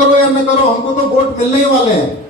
करो या न करो, हमको तो वोट मिलने ही वाले हैं।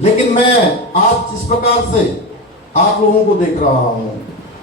लेकिन मैं आज जिस प्रकार से आप लोगों को देख रहा हूं,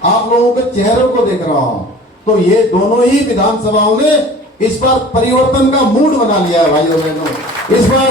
आप लोगों के चेहरों को देख रहा हूं, तो ये दोनों ही विधानसभाओं ने इस बार परिवर्तन का मूड बना लिया है भाइयों बहनों। इस बार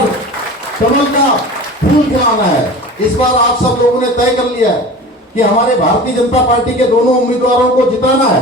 कमल का फूल खिलाना है। इस बार आप सब लोगों ने तय कर लिया है कि हमारे भारतीय जनता पार्टी के दोनों उम्मीदवारों को जिताना है।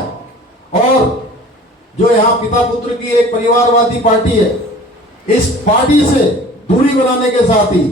और जो यहाँ पिता पुत्र की एक परिवारवादी पार्टी है, इस पार्टी से दूरी बनाने के साथ ही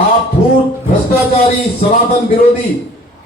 आप धूर्त, भ्रष्टाचारी, सनातन विरोधी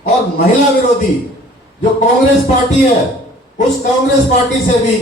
और महिला विरोधी जो कांग्रेस पार्टी है, उस कांग्रेस पार्टी से भी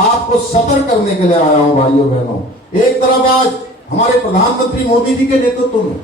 आपको सतर्क करने के लिए आया हूं भाइयों बहनों। एक तरफ आज हमारे प्रधानमंत्री मोदी जी के नेतृत्व में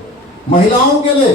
महिलाओं के लिए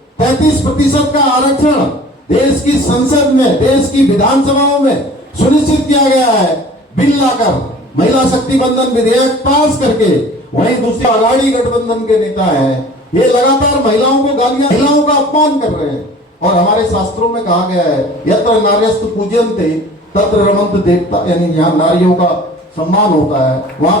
33% का आरक्षण देश की संसद में, देश की विधानसभाओं में सुनिश्चित किया गया है। बिल लाकर महिला शक्ति बंधन विधेयक पास करके, वहीं दूसरी आघाड़ी गठबंधन के नेता हैं, ये लगातार महिलाओं को गालियां, महिलाओं का अपमान कर रहे हैं। और हमारे शास्त्रों में कहा गया है, यत्र नार्यस्तु पूज्यन्ते तत्र रमन्त देवता, यानी जहाँ नारियों का सम्मान होता है वहां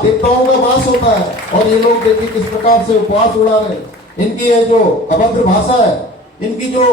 देवताओं का वास होता है। और ये लोग देखिए किस प्रकार से उपवास उड़ा रहे हैं। इनकी ये जो अभद्र भाषा है, इनकी जो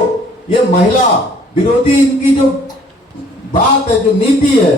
ये महिला विरोधी इनकी जो बात है, जो नीति है,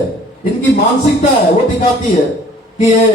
इनकी मानसिकता है, वो दिखाती है कि ये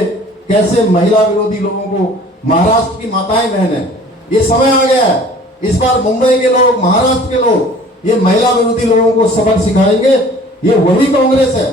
कैसे महिला विरोधी लोगों को, महाराष्ट्र की माताएं बहनें, ये समय आ गया है। इस बार मुंबई के लोग, महाराष्ट्र के लोग ये महिला विरोधी लोगों को सबक सिखाएंगे। ये वही कांग्रेस है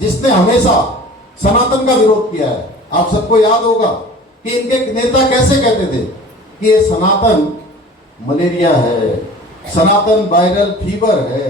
जिसने हमेशा सनातन का विरोध किया है। आप सबको याद होगा कि इनके नेता कैसे कहते थे कि ये सनातन मलेरिया है, सनातन वायरल फीवर है,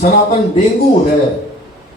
सनातन डेंगू है।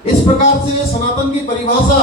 इस प्रकार से ये सनातन की परिभाषा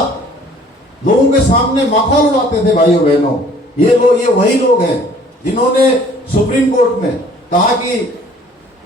लोगों के सामने माखौल उड़ाते थे भाइयों बहनों। ये लोग, ये वही लोग हैं जिन्होंने सुप्रीम कोर्ट में कहा कि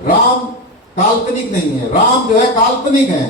राम काल्पनिक नहीं है, राम जो है काल्पनिक है,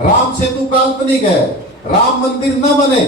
राम सेतु काल्पनिक है, राम मंदिर न बने,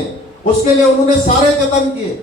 उसके लिए उन्होंने सारे जतन किए।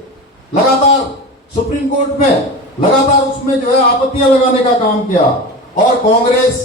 लगातार सुप्रीम कोर्ट में लगातार उसमें जो है आपत्तियां लगाने का काम किया। और कांग्रेस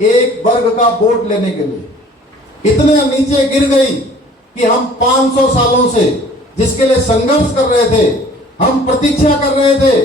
एक वर्ग का वोट लेने के लिए इतने नीचे गिर गई कि हम 500 सालों से जिसके लिए संघर्ष कर रहे थे, हम प्रतीक्षा कर रहे थे,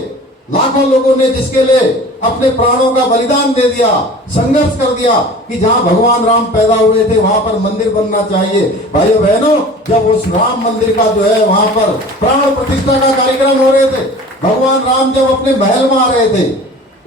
लाखों लोगों ने जिसके लिए अपने प्राणों का बलिदान दे दिया, संघर्ष कर दिया कि जहां भगवान राम पैदा हुए थे वहां पर मंदिर बनना चाहिए। भाइयों बहनों, जब उस राम मंदिर का जो है वहां पर प्राण प्रतिष्ठा का कार्यक्रम हो रहे थे, भगवान राम जब अपने महल में आ रहे थे,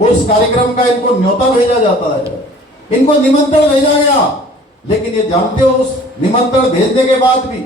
उस कार्यक्रम का इनको न्योता भेजा जाता है, इनको निमंत्रण भेजा गया। लेकिन ये जानते हो, उस निमंत्रण भेजने के बाद भी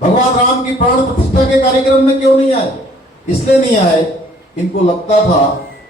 भगवान राम की प्राण प्रतिष्ठा के कार्यक्रम में क्यों नहीं आए? इसलिए नहीं आए, इनको लगता था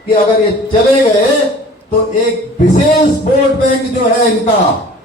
कि अगर ये चले गए तो एक विशेष वोट बैंक जो है इनका,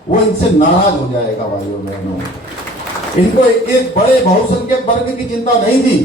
वो इनसे नाराज हो जाएगा। भाइयों बहनों, इनको एक बड़े बहुसंख्यक वर्ग की चिंता नहीं थी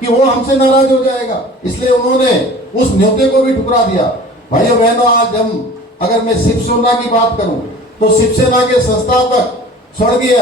कि वो हमसे नाराज हो जाएगा, इसलिए उन्होंने उस न्योते को भी ठुकरा दिया। भाइयों बहनों, आज हम, अगर मैं शिवसेना की बात करूं तो शिवसेना के संस्थापक स्वर्गीय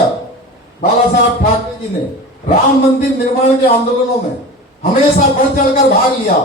बाला साहब ठाकरे जी ने राम मंदिर निर्माण के आंदोलनों में हमेशा बढ़ चढ़कर भाग लिया।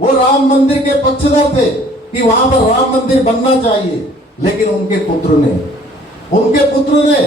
वो राम मंदिर के पक्षधर थे कि वहां पर राम मंदिर बनना चाहिए। लेकिन उनके पुत्र ने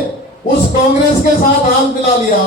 उस कांग्रेस के साथ हाथ मिला लिया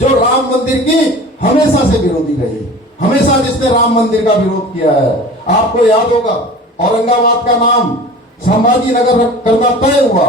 जो राम मंदिर की हमेशा से विरोधी रही, हमेशा जिसने राम मंदिर का विरोध किया है। आपको याद होगा, औरंगाबाद का नाम संभाजी नगर करना तय हुआ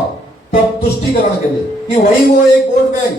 तब तुष्टीकरण के लिए कि वही वो एक वोट बैंक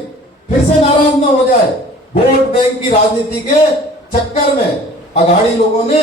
फिर से नाराज न हो जाए। वोट बैंक की राजनीति के चक्कर में अघाड़ी लोगों ने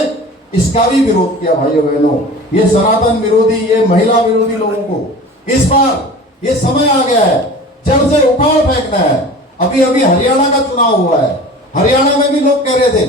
इसका भी विरोध किया। भाइयों बहनों, ये सनातन विरोधी, ये महिला विरोधी लोगों को इस बार ये समय आ गया है, जड़ से उखाड़ फेंकना है। अभी अभी हरियाणा का चुनाव हुआ है, हरियाणा में भी लोग कह रहे थे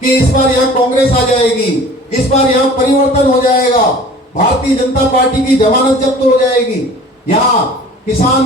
कि इस बार यहाँ कांग्रेस आ जाएगी, इस बार यहाँ परिवर्तन हो जाएगा, भारतीय जनता पार्टी की जमानत जब्त हो जाएगी, यहाँ किसान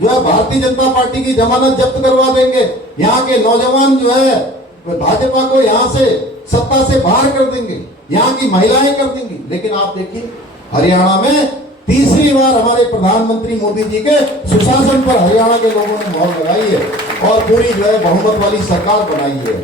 जो है भारतीय जनता पार्टी की जमानत जब्त करवा देंगे, यहाँ के नौजवान जो है भाजपा को यहाँ से सत्ता से बाहर कर देंगे, यहाँ की महिलाएं कर देंगी। लेकिन आप देखिए, हरियाणा में तीसरी बार हमारे प्रधानमंत्री मोदी जी के सुशासन पर हरियाणा के लोगों ने मोहर लगाई है और पूरी जो है बहुमत वाली सरकार बनाई है।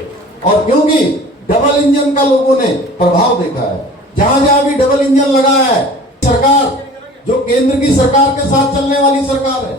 और क्योंकि डबल इंजन का लोगों ने प्रभाव देखा है, जहां जहां भी डबल इंजन लगा है, सरकार जो केंद्र की सरकार के साथ चलने वाली सरकार है,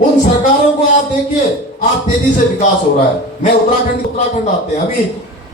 उन सरकारों को आप देखिए, आप तेजी से विकास हो रहा है। मैं उत्तराखंड आते हैं, अभी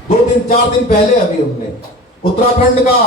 2 दिन 4 दिन पहले अभी हमने उत्तराखंड का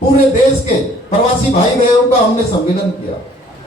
पूरे देश के प्रवासी भाई बहनों का हमने सम्मेलन किया।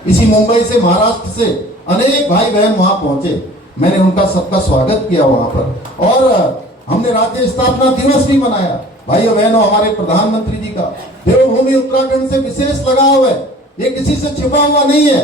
इसी मुंबई से, महाराष्ट्र से अनेक भाई बहन वहां पहुंचे। मैंने उनका सबका स्वागत किया वहां पर, और हमने राज्य स्थापना दिवस भी मनाया। भाइयों बहनों, हमारे प्रधानमंत्री जी का देवभूमि उत्तराखंड से विशेष लगाव है, ये किसी से छिपा हुआ नहीं है।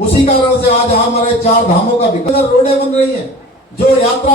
उसी कारण से आज हमारे 4 धामों का विकास, रोडें बन रही हैं। जो यात्रा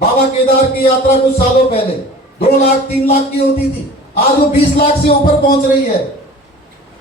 बाबा केदार की यात्रा कुछ सालों पहले 2 लाख 3 लाख की होती थी, आज वो 20 लाख से ऊपर पहुंच रही है।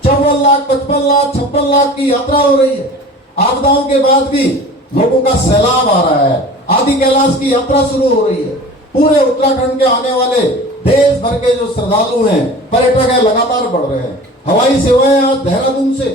54 लाख 55 लाख 56 लाख की यात्रा हो रही है। आपदाओं के बाद भी लोगों का सैलाब आ रहा है। आदि कैलाश की यात्रा शुरू हो रही है। पूरे उत्तराखंड के आने वाले देश भर के जो श्रद्धालु हैं, पर्यटक हैं, लगातार बढ़ रहे हैं। हवाई सेवाएं आज देहरादून से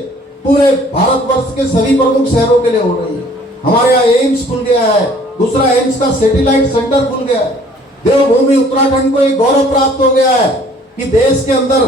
पूरे भारतवर्ष के सभी प्रमुख शहरों के लिए हो रही है। हमारे यहाँ एम्स खुल गया है, दूसरा एम्स का सैटेलाइट सेंटर खुल गया है। देवभूमि उत्तराखंड को एक गौरव प्राप्त हो गया है कि देश के अंदर,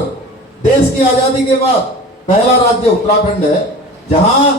देश की आजादी के बाद पहला राज्य उत्तराखंड है जहां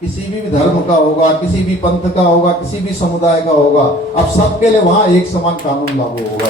किसी भी धर्म का होगा, किसी भी पंथ का होगा, किसी भी समुदाय का होगा, अब सबके लिए वहां एक समान कानून लागू होगा।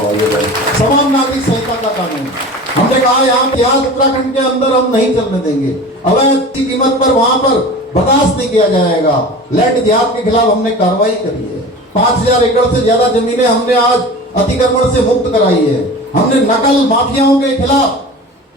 समान नागरिक संहिता का कानून। हमने कहा यहाँ जिहाद उत्तराखंड के अंदर हम नहीं चलने देंगे। अवैध की कीमत पर वहां पर बर्दाश्त नहीं किया जाएगा। लैंड जिहाद के खिलाफ हमने कार्रवाई करी है। 5000 एकड़ से ज्यादा जमीनें हमने आज अतिक्रमण से मुक्त कराई है। हमने नकल माफियाओं के खिलाफ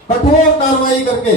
कठोर कार्रवाई करके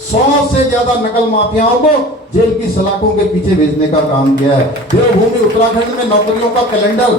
100 से ज्यादा नकल माफियाओं को जेल की सलाखों के पीछे भेजने का काम किया है। देवभूमि उत्तराखंड में नौकरियों का कैलेंडर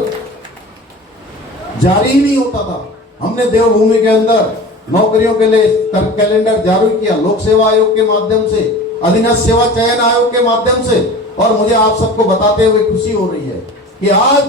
जारी ही नहीं होता था। हमने देवभूमि के अंदर नौकरियों के लिए कैलेंडर जारी किया, लोक सेवा आयोग के माध्यम से, अधीनस्थ सेवा चयन आयोग के माध्यम से। और मुझे आप सबको बताते हुए खुशी हो रही है कि आज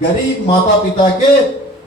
गरीब माता पिता के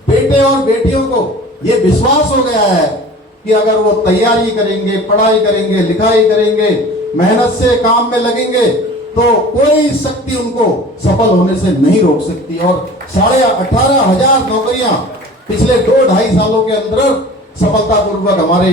बेटे और बेटियों को ये विश्वास हो गया है कि अगर वो तैयारी करेंगे, पढ़ाई करेंगे, लिखाई करेंगे, मेहनत से काम में लगेंगे, तो कोई शक्ति उनको सफल होने से नहीं रोक सकती। और 18,500 नौकरियां पिछले 2-2.5 सालों के अंदर सफलतापूर्वक हमारे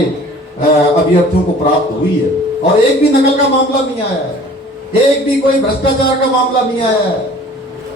अभ्यर्थियों को प्राप्त हुई है। और एक भी नकल का मामला नहीं आया है, एक भी कोई भ्रष्टाचार का मामला नहीं आया है,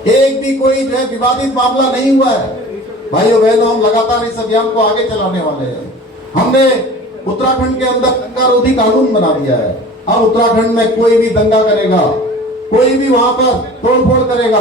एक भी कोई जो है विवादित मामला नहीं हुआ है। भाइयों बहनों, हम लगातार इस अभियान को आगे चलाने वाले हैं। हमने उत्तराखंड के अंदर दंगारोधी कानून बना दिया है। अब उत्तराखंड में कोई भी दंगा करेगा, कोई भी वहां पर तोड़फोड़ करेगा,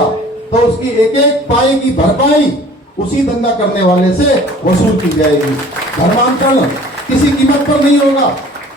तो उसकी एक एक पाई की भरपाई उसी दंगा करने वाले से वसूल की जाएगी। धर्मांतरण किसी कीमत पर नहीं होगा।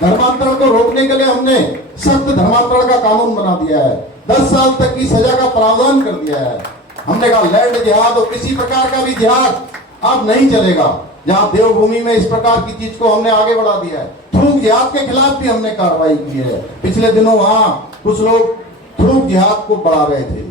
धर्मांतरण को रोकने के लिए हमने सख्त धर्मांतरण का कानून बना दिया है। 10 साल तक की सजा का प्रावधान कर दिया है। हमने कहा लैंड जिहाद और किसी प्रकार का भी जिहाद अब नहीं चलेगा। जहां देवभूमि में इस प्रकार की चीज को हमने आगे बढ़ा दिया है। थ्रूक जिहाद के खिलाफ भी हमने कार्रवाई की है। पिछले दिनों वहां कुछ लोग थ्रूक जिहाद को बढ़ा रहे थे।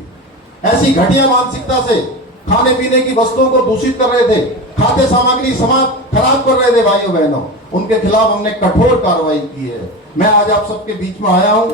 ऐसी घटिया मानसिकता से खाने पीने की वस्तुओं को दूषित कर रहे थे, खाद्य सामग्री समाप्त खराब कर रहे थे। भाइयों बहनों, उनके खिलाफ हमने कठोर कार्रवाई की है। मैं आज आप सबके बीच में आया हूं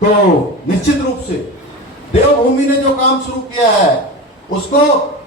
तो निश्चित रूप से देवभूमि ने जो काम शुरू किया है उसको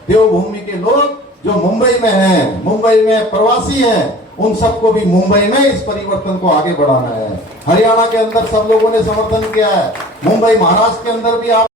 देवभूमि के लोग जो मुंबई में हैं, मुंबई में प्रवासी हैं, उन सबको भी मुंबई में इस परिवर्तन को आगे बढ़ाना है। हरियाणा के अंदर सब लोगों ने समर्थन किया है। मुंबई महाराष्ट्र के अंदर भी आप